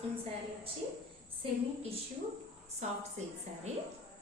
చూసుకున్న శారీ వచ్చి semi tissue soft silk sari.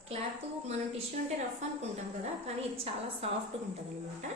Cloth మనం టిష్యూ అంటే రఫ్ అనుకుంటాం కదా, కానీ ఇది చాలా సాఫ్ట్గా ఉంటుంది అనమాట.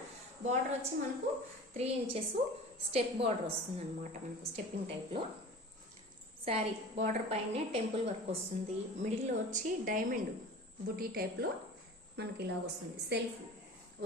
బార్డర్ వచ్చి మనకు 3 ఇంచెస్ స్టెప్ బార్డర్ వస్తుంది అనమాట, మనకు స్టెప్పింగ్ టైప్లో. శారీ బార్డర్ పైనే టెంపుల్ వర్క్ వస్తుంది. మిడిల్లో వచ్చి డైమండ్ బుటీ టైప్లో మనకి ఇలా వస్తుంది, సెల్ఫ్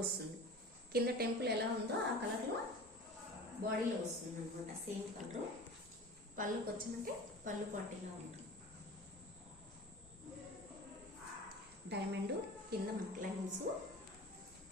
వస్తుంది. కింద టెంపుల్ ఎలా ఉందో ఆ కలర్లో బాడీలో వస్తుంది అనమాట, సేమ్ కలర్. పళ్ళుకి వచ్చిందంటే పళ్ళు పట్టిలా ఉంటుంది. డైమండ్ కింద మనకి లైన్స్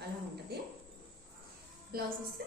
అలా ఉంటుంది. బ్లౌజ్ వస్తే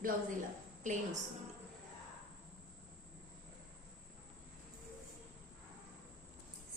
బ్లౌజ్ ఇలా ప్లెయిన్ వస్తుంది.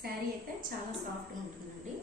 శారీ అయితే చాలా సాఫ్ట్గా ఉంటుందండి.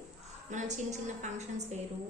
మనం చిన్న చిన్న ఫంక్షన్స్ వేరు,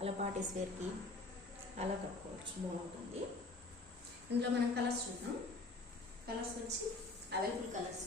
అలా పార్టీస్ వేర్కి అలా కట్టుకోవచ్చు, బాగుంటుంది. ఇందులో మనం కలర్స్ చూద్దాం. కలర్స్ వచ్చి అవైలబుల్ కలర్స్.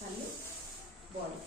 పళ్ళు, బాడీ.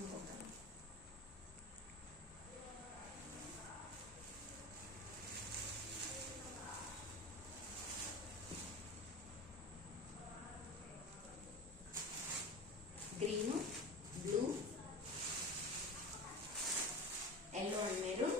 ఇంకో colour. Green, blue, yellow and maroon,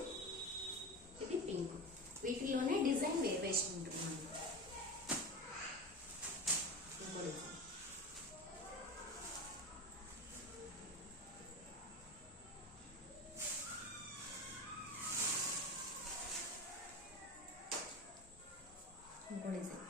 ఇది పింక్. వీటిలోనే డిజైన్ వేరియేషన్ ఉంటుంది. ఇంకో డిజైన్. ఇంకో డిజైన్.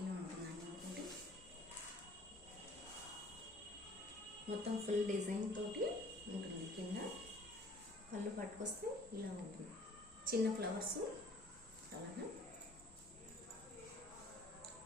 ఇలా ఉంటుందండి. అనుకుంటే మొత్తం ఫుల్ డిజైన్ తోటి ఉంటుంది. కింద పళ్ళు పట్టుకొస్తే ఇలా ఉంటుంది, చిన్న ఫ్లవర్స్ అలాగా.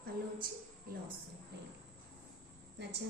పళ్ళు వచ్చి ఇలా వస్తుంది. నచ్చిన